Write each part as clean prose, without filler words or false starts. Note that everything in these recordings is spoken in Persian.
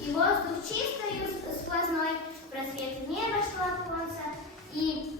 и воздух чистый, сквозной, просветы неба шло оконца, и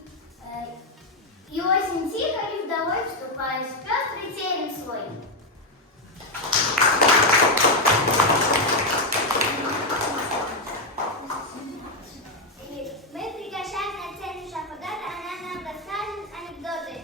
осень тихо и вдовой вступает в пестрый терем свой. Мы приглашаем на сцену Шахудата, она нам расскажет анекдоты.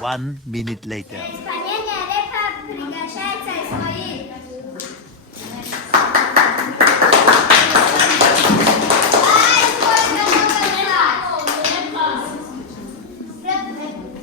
One minute later. Исполнение рэпа приглашается Исмаил.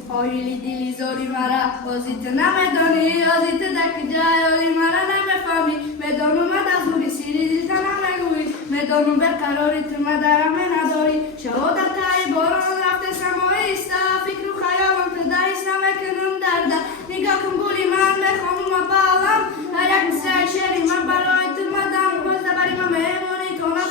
Oili dili zori mara, ozite na medoni, ozite da kjaj, oli mara na me fami, medonu mada zuri siri zita na me gui, medonu berkarori trmadara me nadori, shaoda tai boron lafte samoista, fikru khayalon tedais na me kenun darda, niga kumbuli man me khonu ma balam, ayak nisai sheri ma baroi trmadam, pozda bari ma memoni, tona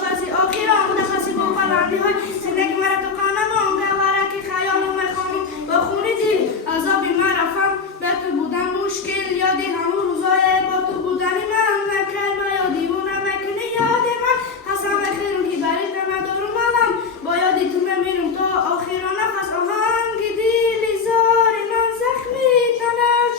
fasi okhiram, da fasi bopalandi hoy, sineki mara tokana monga, vara ki khayalon me khonu, بخونیدی عذابی من رفتم به تو بودم مشکل یادی همون روزای با تو بودنی من نکرد و یا دیوونه مکنی یادی من حسن بخیرم که برید به مدارم علم با یادی تو بمیرم تا آخر نفس آهنگی دیلی زاری من زخمی تنر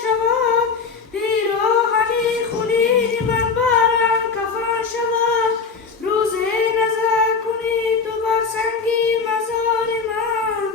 شود پیراهنی خونیدی من برم کفن شود روزی نظر کنی تو بر سنگی مزاری من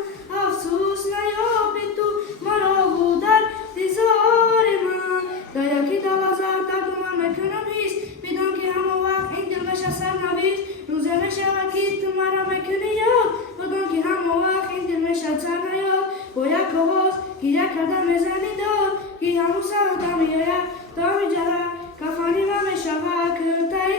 افسوس نیابی تو مرا و در دیزار من دایا که دوازار تبدو من مکنم هیست بدون که همه وقت این دل مشه سر نویست روزه مشه وکی تو مرا مکنی یاد بدون که همه وقت این دل مشه سر نیاد باید کواز گیره کردم مزنی دار که همون سر دمی یاد دامی جره کفانی و مشوه کرتایی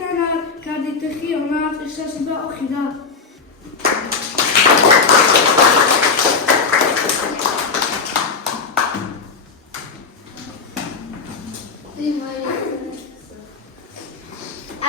تنر کردی تخیانت اشتاسی به آخیده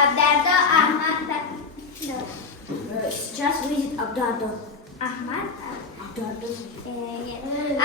Abdardo Ahmad. Just visit Abdardo. Ahmad? Abdardo.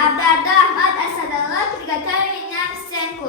Abdardo Ahmad Asadallah приготовили нам сценку.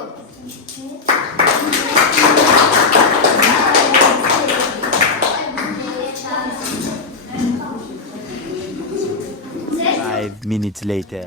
5 minutes later.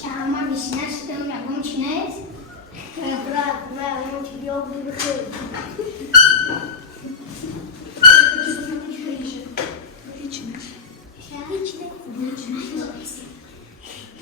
Чама вишня, что у меня начинается? Брат, я тебе убью.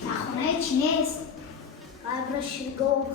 Нахуй чинес. Обращи голову.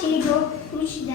Чего учить?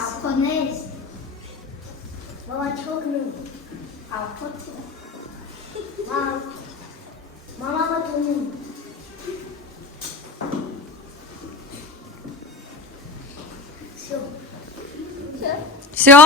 Alconês. Babacık mı? Alcotı. Mama batonum. Все?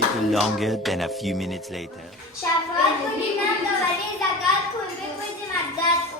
Little longer than a few minutes later. Шафрат будет нам говорить загадку, и мы будем отгадывать.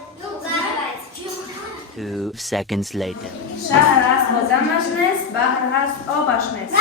2 seconds later. شهر است بازم مشنس بحر هست آبش نست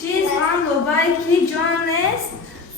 چیز آن دوباره کی جان است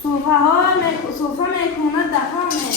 صوفه میکند دهانه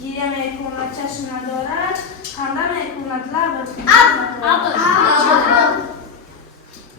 گیره میکند چشم ندارد خنده میکند لب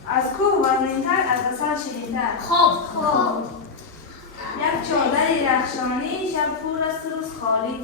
از کوه وزنین‌تر از عسل شیرین‌تر یک چادری رخشانی شب پر است روز خالی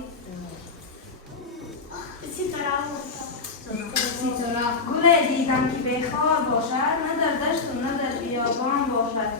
گل دیدم که بخار باشد نه در دشت و نه در بیابان باشد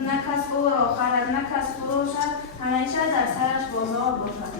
نه کس او را خرد نه کس فروشد همیشه در سرش بازار باشد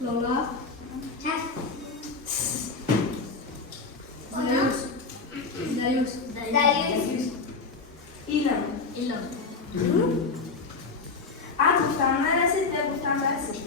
لولا زیوس ایلم گفتم نرسید یا گفتم رسید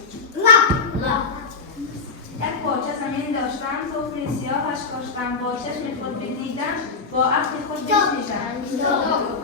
یک پارچه زمین داشتم تخمی سیاهش کاشتم با چشم خود بدیدم با عقل خود بشنیدم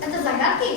Это загадки?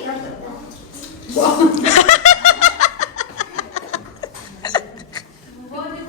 Води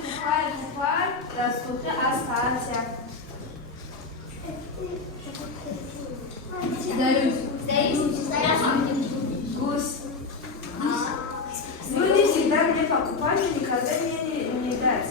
купар, растухли остался. Гусь. Люди всегда мне покупали, никогда мне не дать.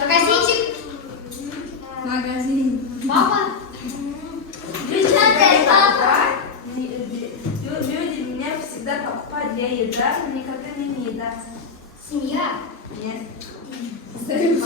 Магазинчик? Магазин. Папа? Люди меня всегда покупают для еда, но никогда мне не едят. Семья? Нет. Союз?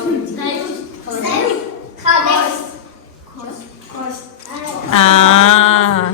Кость. А.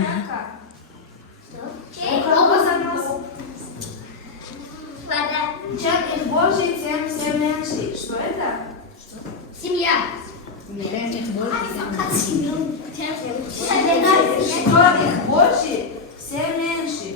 Чем их больше, тем все меньше. Что это? Семья. Что их больше, все меньше.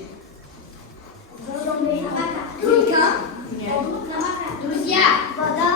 Нет. Друзья. Вода.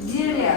Деревья.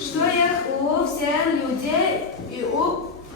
Что их у всех людей и у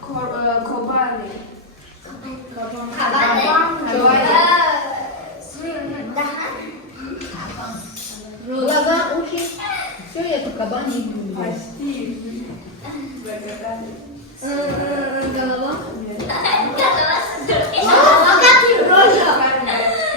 кабаны? Голова, уши. Все это кабани. Почти. Голова.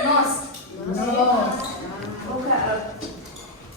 Нос.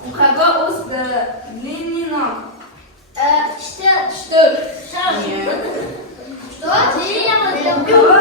У кого уст длинный ног? Что? Нет. Что? У кого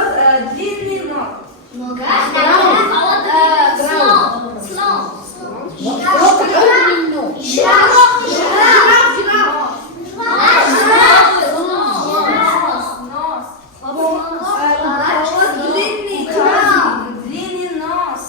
длинный ног? Нога. Нос. Длинный нос.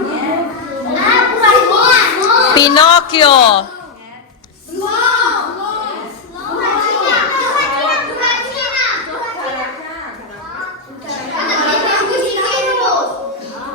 Нет. Pinocchio.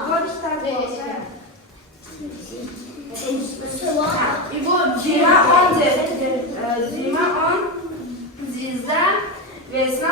Вот что такое. И вот зима он звезда, весна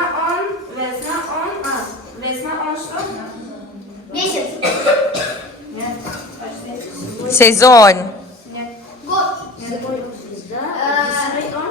он что? Месяц. Нет, почти. Сезон. Нет. Год. Нет. Весной он?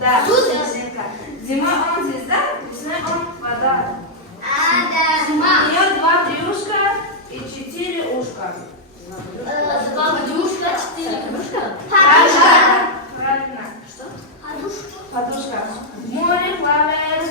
Да. Снежинка. Зима он звезда, весной он вода. У нее 2 брюшка и 4 ушка. Правильно. Что? Подушка. В море плавает в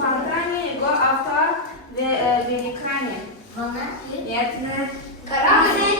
фонтане, его автор в экране. Нет, нет. Корабль.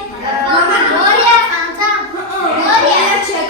Правильно, всё.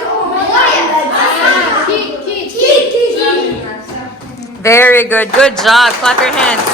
Very good. Good job. Clap your hands.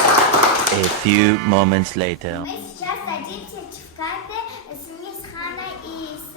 A few moments later. Мы сейчас садимся в карты с мисс Ханой и с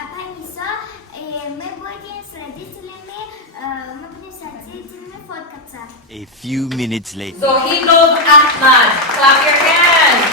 Апанисо. И мы будем с родителями фоткаться. A few minutes later. Zohidov Ahmad. Clap your hands.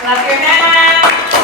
Clap your hands.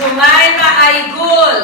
Jumaima Aigul.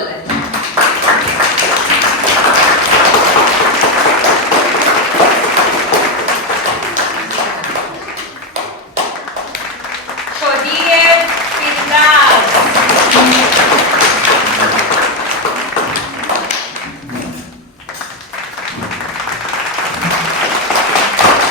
Shodiev Fitnaz.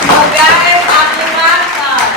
Mogael Abubakar.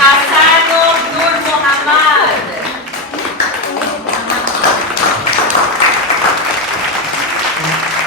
Hasanov Nur Muhammad.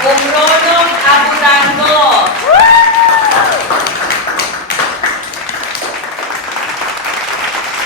Umronov Abudando.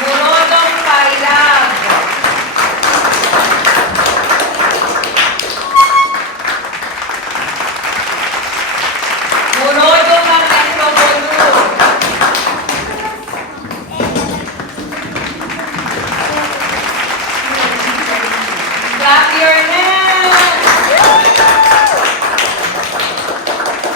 Murodov Pailab. Murodov Metrobolu. Clap your hands.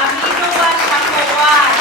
Amino Bashakowat.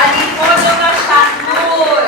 Alipodo Bashakmur.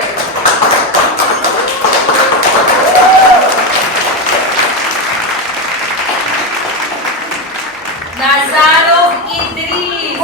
Nazarov Idris.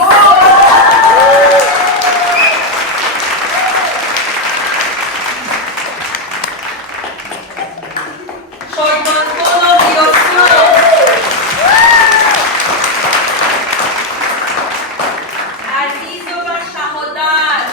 Shortmantonov Yusuf. Azizova Shahodat.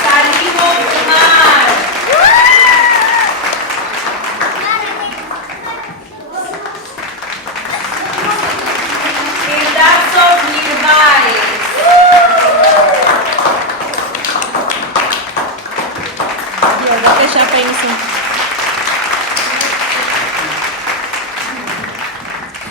Salimov Umar. Ildatsov Mirvais.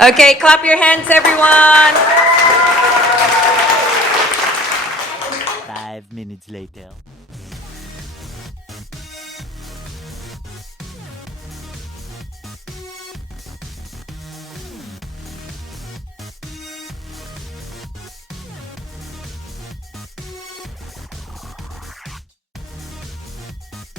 Okay, clap your hands, everyone. 5 minutes later.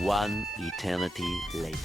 One eternity later.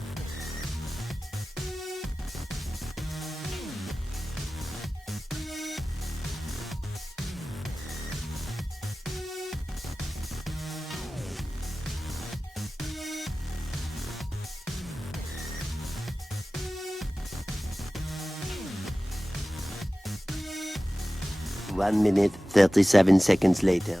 One minute, 37 seconds later.